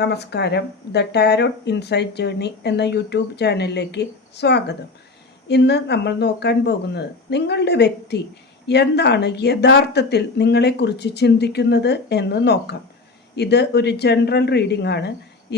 നമസ്കാരം. The tarot insight journey എന്ന YouTube ചാനലിലേക്ക് സ്വാഗതം. ഇന്ന് നമ്മൾ നോക്കാൻ പോകുന്നത് നിങ്ങളുടെ വ്യക്തി എന്താണ് യഥാർത്ഥത്തിൽ നിങ്ങളെക്കുറിച്ച് ചിന്തിക്കുന്നത് എന്ന് നോക്കാം. ഇത് ഒരു ജനറൽ റീഡിംഗ് ആണ്.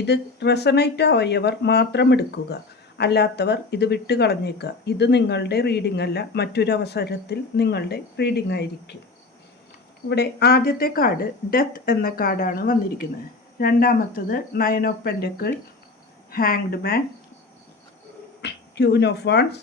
ഇത് റെസണേറ്റ് ആയവർ മാത്രം എടുക്കുക, അല്ലാത്തവർ ഇത് വിട്ടുകളഞ്ഞേക്കുക. ഇത് നിങ്ങളുടെ റീഡിംഗ് അല്ല, മറ്റൊരവസരത്തിൽ നിങ്ങളുടെ റീഡിംഗ് ആയിരിക്കും. ഇവിടെ ആദ്യത്തെ കാർഡ് ഡെത്ത് എന്ന കാർഡാണ് വന്നിരിക്കുന്നത്. രണ്ടാമത്തത് 9 of pentacle, hanged man, queen of wands,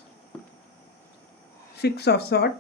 6 of sword,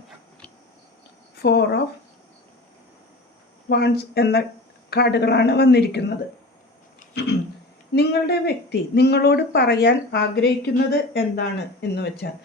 4 of wands എന്ന കാർഡുകളാണ് വന്നിരിക്കുന്നത്. നിങ്ങളുടെ വ്യക്തി നിങ്ങളോട് പറയാൻ ആഗ്രഹിക്കുന്നത് എന്താണ് എന്ന് വെച്ചാൽ,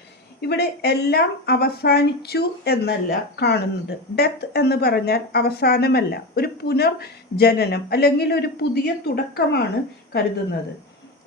ഇവിടെ എല്ലാം അവസാനിച്ചു എന്നല്ല കാണുന്നത്. ഡെത്ത് എന്ന് പറഞ്ഞാൽ അവസാനമല്ല, ഒരു പുനർജനനം അല്ലെങ്കിൽ ഒരു പുതിയ തുടക്കമാണ് കരുതുന്നത്.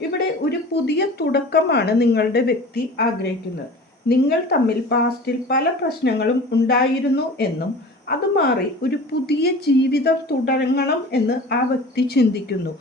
ഇവിടെ ഒരു പുതിയ തുടക്കമാണ് നിങ്ങളുടെ വ്യക്തി ആഗ്രഹിക്കുന്നത്. നിങ്ങൾ തമ്മിൽ പാസ്റ്റിൽ പല പ്രശ്നങ്ങളും ഉണ്ടായിരുന്നു എന്നും അത് മാറി ഒരു പുതിയ ജീവിതം തുടങ്ങണം എന്ന് ആ വ്യക്തി ചിന്തിക്കുന്നു.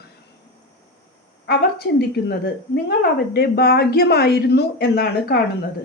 അവർ ചിന്തിക്കുന്നത് നിങ്ങൾ അവരുടെ ഭാഗ്യമായിരുന്നു എന്നാണ് കാണുന്നത്.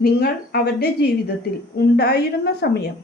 നിങ്ങൾ അവരുടെ ജീവിതത്തിൽ ഉണ്ടായിരുന്ന സമയം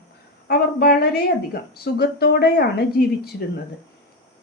അവർ വളരെയധികം സുഖത്തോടെയാണ് ജീവിച്ചിരുന്നത്.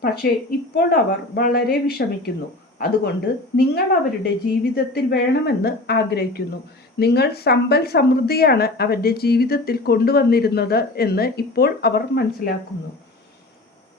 പക്ഷേ ഇപ്പോൾ അവർ വളരെ വിഷമിക്കുന്നു. അതുകൊണ്ട് നിങ്ങൾ അവരുടെ ജീവിതത്തിൽ വേണമെന്ന് ആഗ്രഹിക്കുന്നു. നിങ്ങൾ സമ്പൽ സമൃദ്ധിയാണ് അവരുടെ ജീവിതത്തിൽ കൊണ്ടുവന്നിരുന്നത് എന്ന് ഇപ്പോൾ അവർ മനസ്സിലാക്കുന്നു.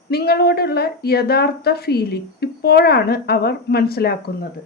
നിങ്ങളോടുള്ള യഥാർത്ഥ ഫീലിംഗ് ഇപ്പോഴാണ് അവർ മനസ്സിലാക്കുന്നത്.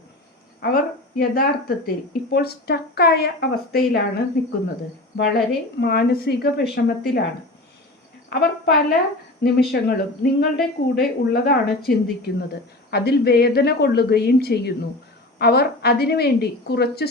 അവർ യഥാർത്ഥത്തിൽ ഇപ്പോൾ സ്റ്റക്കായ അവസ്ഥയിലാണ് നിൽക്കുന്നത്. വളരെ മാനസിക വിഷമത്തിലാണ്. അവർ പല നിമിഷങ്ങളും നിങ്ങളുടെ കൂടെ ഉള്ളതാണ് ചിന്തിക്കുന്നത്. അതിൽ വേദന കൊള്ളുകയും ചെയ്യുന്നു. അവർ അതിനുവേണ്ടി കുറച്ച്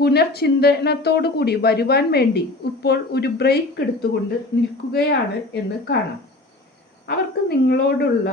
പുനർചിന്തനത്തോടു കൂടി വരുവാൻ വേണ്ടി ഇപ്പോൾ ഒരു ബ്രേക്ക് എടുത്തുകൊണ്ട് നിൽക്കുകയാണ് എന്ന് കാണാം. അവർക്ക് നിങ്ങളോടുള്ള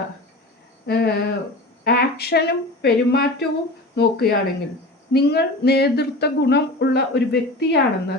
ആക്ഷനും പെരുമാറ്റവും നോക്കുകയാണെങ്കിൽ നിങ്ങൾ നേതൃത്വ ഗുണം ഉള്ള ഒരു വ്യക്തിയാണെന്ന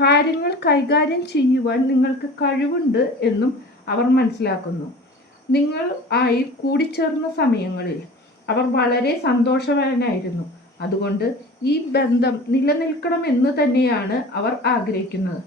കാര്യങ്ങൾ കൈകാര്യം ചെയ്യുവാൻ നിങ്ങൾക്ക് കഴിവുണ്ട് എന്നും അവർ മനസ്സിലാക്കുന്നു. നിങ്ങൾ ആയി കൂടിച്ചേർന്ന സമയങ്ങളിൽ അവർ വളരെ സന്തോഷവാനായിരുന്നു. അതുകൊണ്ട് ഈ ബന്ധം നിലനിൽക്കണമെന്ന് തന്നെയാണ് അവർ ആഗ്രഹിക്കുന്നത്.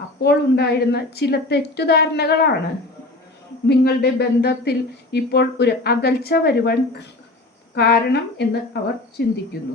അപ്പോൾ ഉണ്ടായിരുന്ന ചില തെറ്റിദ്ധാരണകളാണ് നിങ്ങളുടെ ബന്ധത്തിൽ ഇപ്പോൾ ഒരു അകൽച്ച വരുവാൻ കാരണം എന്ന് അവർ ചിന്തിക്കുന്നു.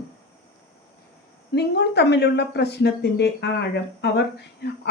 നിങ്ങൾ തമ്മിലുള്ള പ്രശ്നത്തിൻ്റെ ആഴം അവർ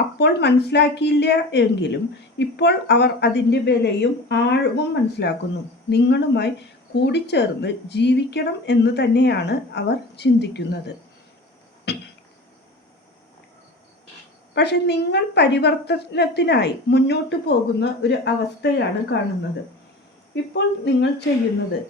അപ്പോൾ മനസ്സിലാക്കിയില്ല എങ്കിലും ഇപ്പോൾ അവർ അതിൻ്റെ വിലയും ആഴവും മനസ്സിലാക്കുന്നു. നിങ്ങളുമായി കൂടിച്ചേർന്ന് ജീവിക്കണം എന്ന് തന്നെയാണ് അവർ ചിന്തിക്കുന്നത്. പക്ഷെ നിങ്ങൾ പരിവർത്തനത്തിനായി മുന്നോട്ട് പോകുന്ന ഒരു അവസ്ഥയാണ് കാണുന്നത്. ഇപ്പോൾ നിങ്ങൾ ചെയ്യുന്നത്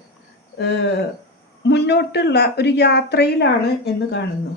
മുന്നോട്ടുള്ള ഒരു യാത്രയിലാണ് എന്ന് കാണുന്നു.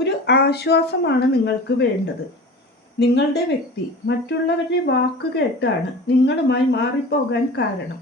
ഒരു ആശ്വാസമാണ് നിങ്ങൾക്ക് വേണ്ടത്. നിങ്ങളുടെ വ്യക്തി മറ്റുള്ളവരുടെ വാക്ക് കേട്ടാണ് നിങ്ങളുമായി മാറിപ്പോകാൻ കാരണം.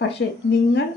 പക്ഷെ നിങ്ങൾ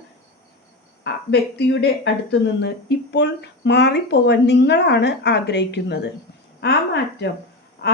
വ്യക്തിയുടെ അടുത്ത് നിന്ന് ഇപ്പോൾ മാറിപ്പോവാൻ നിങ്ങളാണ് ആഗ്രഹിക്കുന്നത്. ആ മാറ്റം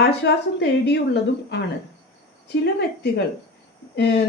ആശ്വാസം തേടിയുള്ളതും ആണ്. ചില വ്യക്തികൾ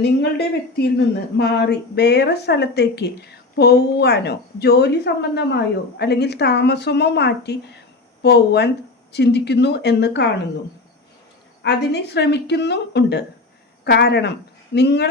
നിങ്ങളുടെ വ്യക്തിയിൽ നിന്ന് മാറി വേറെ സ്ഥലത്തേക്ക് പോവാനോ ജോലി സംബന്ധമായോ അല്ലെങ്കിൽ താമസമോ മാറ്റി പോവാൻ ചിന്തിക്കുന്നു എന്ന് കാണുന്നു. അതിന് ശ്രമിക്കുന്നും ഉണ്ട്. കാരണം നിങ്ങൾ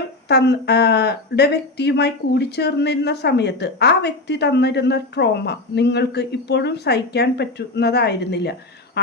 വ്യക്തിയുമായി കൂടിച്ചേർന്നിരുന്ന സമയത്ത് ആ വ്യക്തി തന്നിരുന്ന ട്രോമ നിങ്ങൾക്ക് ഇപ്പോഴും സഹിക്കാൻ പറ്റുന്നതായിരുന്നില്ല.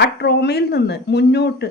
ആ ട്രോമയിൽ നിന്ന് മുന്നോട്ട്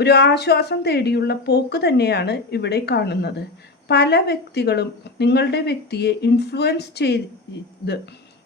ഒരു ആശ്വാസം തേടിയുള്ള പോക്ക് തന്നെയാണ് ഇവിടെ കാണുന്നത്. പല വ്യക്തികളും നിങ്ങളുടെ വ്യക്തിയെ ഇൻഫ്ലുവൻസ് ചെയ്ത്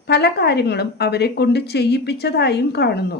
പല കാര്യങ്ങളും അവരെ കൊണ്ട് ചെയ്യിപ്പിച്ചതായും കാണുന്നു.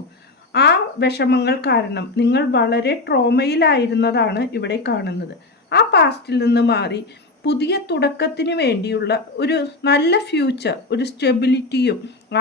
ആ വിഷമങ്ങൾ കാരണം നിങ്ങൾ വളരെ ട്രോമയിലായിരുന്നതാണ് ഇവിടെ കാണുന്നത്. ആ പാസ്റ്റിൽ നിന്ന് മാറി പുതിയ തുടക്കത്തിന് വേണ്ടിയുള്ള ഒരു നല്ല ഫ്യൂച്ചർ, ഒരു സ്റ്റെബിലിറ്റിയും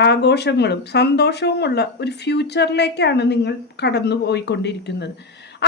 ആഘോഷങ്ങളും സന്തോഷവുമുള്ള ഒരു ഫ്യൂച്ചറിലേക്കാണ് നിങ്ങൾ കടന്നു പോയിക്കൊണ്ടിരിക്കുന്നത്.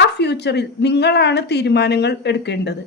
ആ ഫ്യൂച്ചറിൽ നിങ്ങളാണ് തീരുമാനങ്ങൾ എടുക്കേണ്ടത്.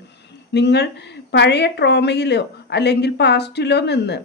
നിങ്ങൾ പഴയ ട്രോമയിലോ അല്ലെങ്കിൽ പാസ്റ്റിലോ നിന്ന്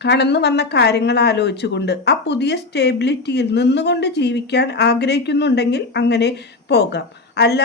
കടന്നു വന്ന കാര്യങ്ങൾ ആലോചിച്ചുകൊണ്ട് ആ പുതിയ സ്റ്റെബിലിറ്റിയിൽ നിന്നുകൊണ്ട് ജീവിക്കാൻ ആഗ്രഹിക്കുന്നുണ്ടെങ്കിൽ അങ്ങനെ പോകാം. അല്ല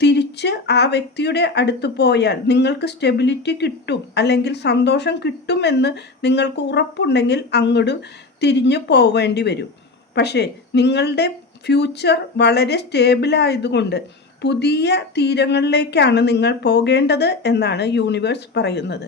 തിരിച്ച് ആ വ്യക്തിയുടെ അടുത്ത് പോയാൽ നിങ്ങൾക്ക് സ്റ്റെബിലിറ്റി കിട്ടും, അല്ലെങ്കിൽ സന്തോഷം കിട്ടുമെന്ന് നിങ്ങൾക്ക് ഉറപ്പുണ്ടെങ്കിൽ അങ്ങോട്ട് തിരിഞ്ഞു പോവേണ്ടി വരും. പക്ഷേ നിങ്ങളുടെ ഫ്യൂച്ചർ വളരെ സ്റ്റേബിളായതുകൊണ്ട് പുതിയ തീരങ്ങളിലേക്കാണ് നിങ്ങൾ പോകേണ്ടത് എന്നാണ് യൂണിവേഴ്സ് പറയുന്നത്.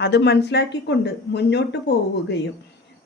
അത് മനസ്സിലാക്കിക്കൊണ്ട് മുന്നോട്ട് പോവുകയും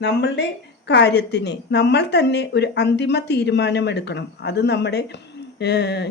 നമ്മളുടെ കാര്യത്തിന് നമ്മൾ തന്നെ ഒരു അന്തിമ തീരുമാനമെടുക്കണം. അത് നമ്മുടെ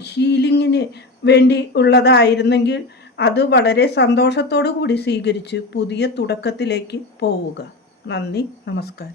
ഹീലിങ്ങിന് വേണ്ടി ഉള്ളതായിരുന്നെങ്കിൽ അത് വളരെ സന്തോഷത്തോടു കൂടി സ്വീകരിച്ച് പുതിയ തുടക്കത്തിലേക്ക് പോവുക. നന്ദി, നമസ്കാരം.